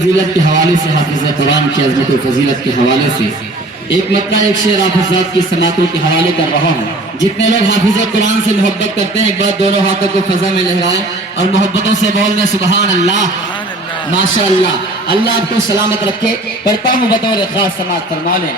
فضیلت کے حوالے سے، حافظ قرآن کی عظمت و فضیلت کے حوالے سے ایک مطلع ایک شعر آپ حضرات کی سماعتوں کے حوالے کر رہا ہوں۔ جتنے لوگ حافظ قرآن سے محبت کرتے ہیں ایک بار دونوں ہاتھوں کو فضا میں لہرائیں اور محبتوں سے بولنے سبحان اللہ، ماشاء اللہ، اللہ آپ کو سلامت رکھے۔ کرتا ہوں بطور خاص سماعت فرما لیں۔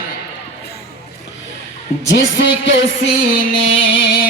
جس کے سینے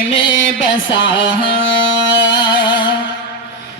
میں بسا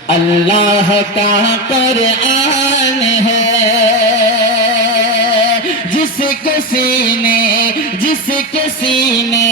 اللہ کا قرآن ہے، جس کے سینے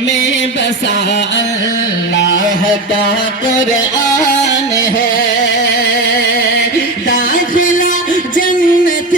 میں بسا اللہ کا قرآن ہے، داخلہ جنت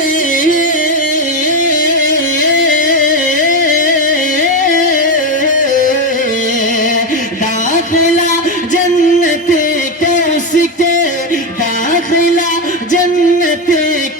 جنت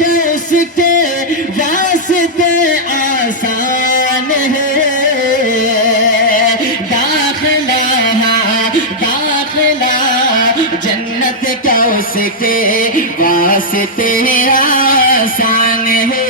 کا اس کے واسطے آسان ہے، داخلہ جنت کا اس کے واسطے آسان ہے،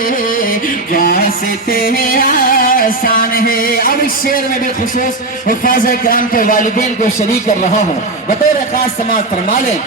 واسطے آسان ہے۔ اب اس شعر میں بالخصوص حفاظ کرام کے والدین کو شریک کر رہا ہوں، بطور خاص سماعت فرما لیں۔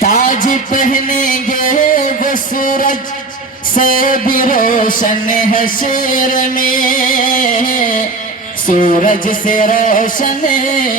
تاج پہنیں گے وہ سورج سے بھی روشن حشر میں، سورج سے روشن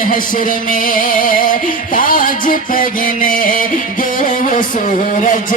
حشر میں، تاج پہنیں گے وہ سورج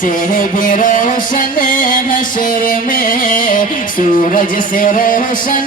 سے بھی روشن حشر میں، سورج سے روشن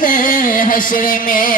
حشر میں،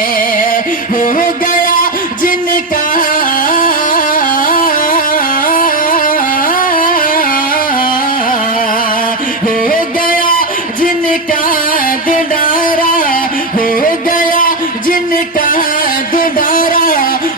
ہو گیا جن کا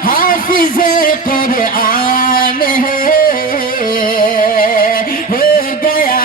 حافظ قرآن ہے، ہو گیا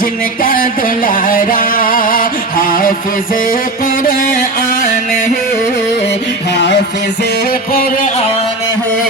جن کا دلارا حافظ قرآن ہے، حافظ قرآن ہے۔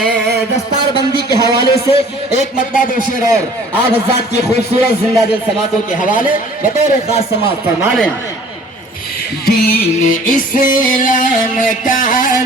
دستار بندی کے حوالے سے ایک مطلب شعر اور آپ حضرات کی خوبصورت زندہ دل سماعتوں کے حوالے بطور خاص سماعت فرما لیں۔ دین اسلام کا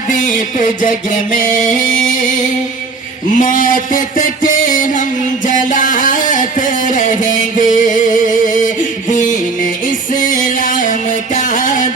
دیپ جگ میں موت تک ہم جلاتے رہیں گے، دین اسلام کا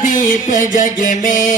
دیپ جگ میں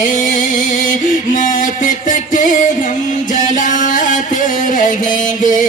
موت تک ہم جلاتے رہیں گے،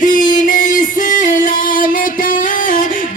دین اسلام کا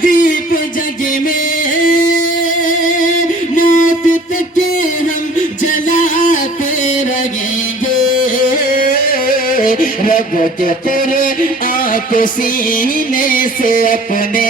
دیپ جگ میں رب کے قرآن کو سینے سے اپنے،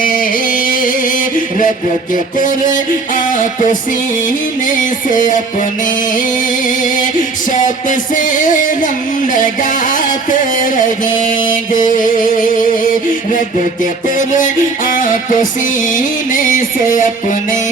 رب کے قرآن کو سینے سے اپنے، شوق سے ہم لگاتے رہیں گے، رب کے قرآن کو سینے سے اپنے،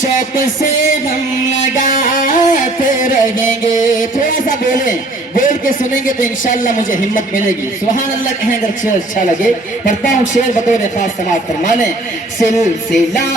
شوق سے ہم لگاتے رہیں گے۔ تھوڑا سا بولیں، بول کے سنیں گے تو انشاءاللہ مجھے ہمت ملے گی۔ سبحان اللہ کہیں اگر شعر اچھا لگے۔ کرتا ہوں شعر بطور خاص سماعت فرما لیں۔ سلسلہ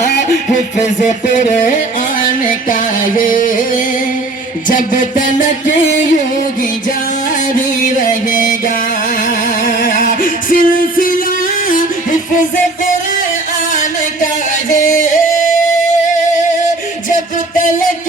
حفظ قرآن کا یہ جب تک یوں ہی جاری رہے گا، سلسلہ حفظ قرآن کا یہ جب تک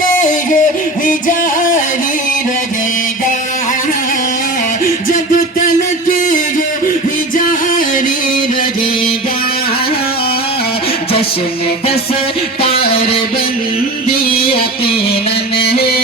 یوں ہی جاری رہے گا، جب تک یہ جاری رہے گا، جشن دستار بندی یقیناً ہے،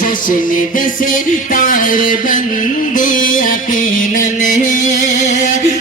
جشن دستار بندی یقیناً ہے،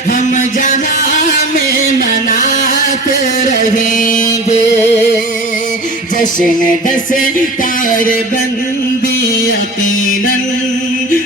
ہم جہاں میں مناتے رہیں گے، جشن دستار بندی یقیناً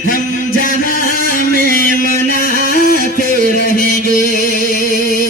ہم جہاں میں مناتے رہیں گے۔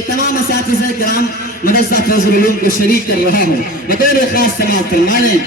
تمام اساتذہ کرام مدرسہ فیض العلوم کو شریک کر رہا ہوں، بطور خاص سماعت فرما لیں۔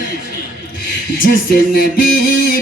جس نبی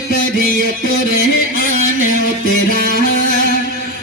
پر یہ قرآن اترا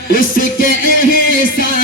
اس کے احسان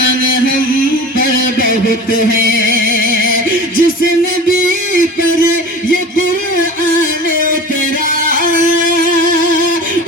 بہت ہیں، جس نبی پر یہ قرآن اترا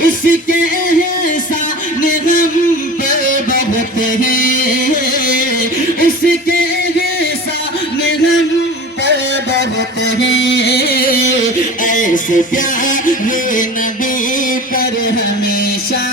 اس کے احسان غم پر بہت ہیں، اس کے احسان غم پر بہت ہیں، ایسے پیارے نبی پر ہمیشہ،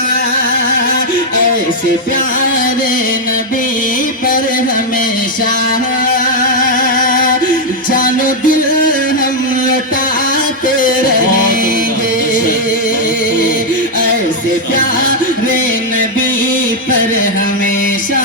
ایسے پیارے نبی پر ہمیشہ جان و دل ہم لوٹاتے رہیں گے، ایسے پیارے نبی پر ہمیشہ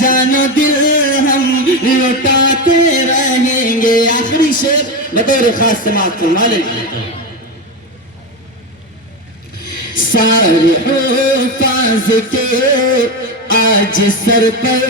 جان و دل ہم لوٹاتے رہیں گے۔ آخری شعر بطور خاص سماعت فرما لیجیے۔ سارے حفاظ کے آج سر پر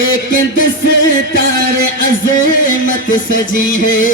ایک دستار عظمت سجی ہے،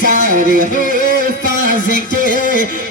سارے حفاظ کے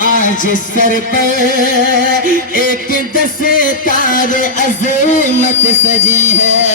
آج سر پر ایک دستار عظمت سجی ہے،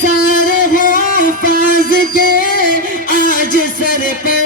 سارے حفاظ کے آج سر پر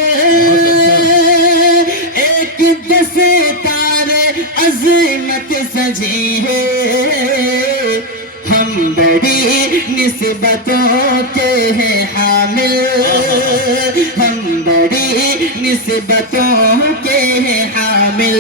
دستار عظمت سجی ہے، ہم بڑی نسبتوں کے ہیں حامل، ہم بڑی نسبتوں کے ہیں حامل،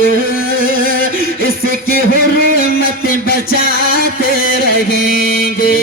اس کی حرمت بچاتے رہیں گے،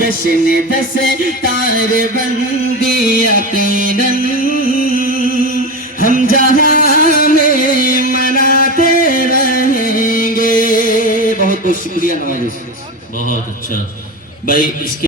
جشن دستار بندی یقیناً ہم جہاں میں مناتے رہیں گے۔ بہت بہت شکریہ نوازش، بہت اچھا بھائی۔ اس کے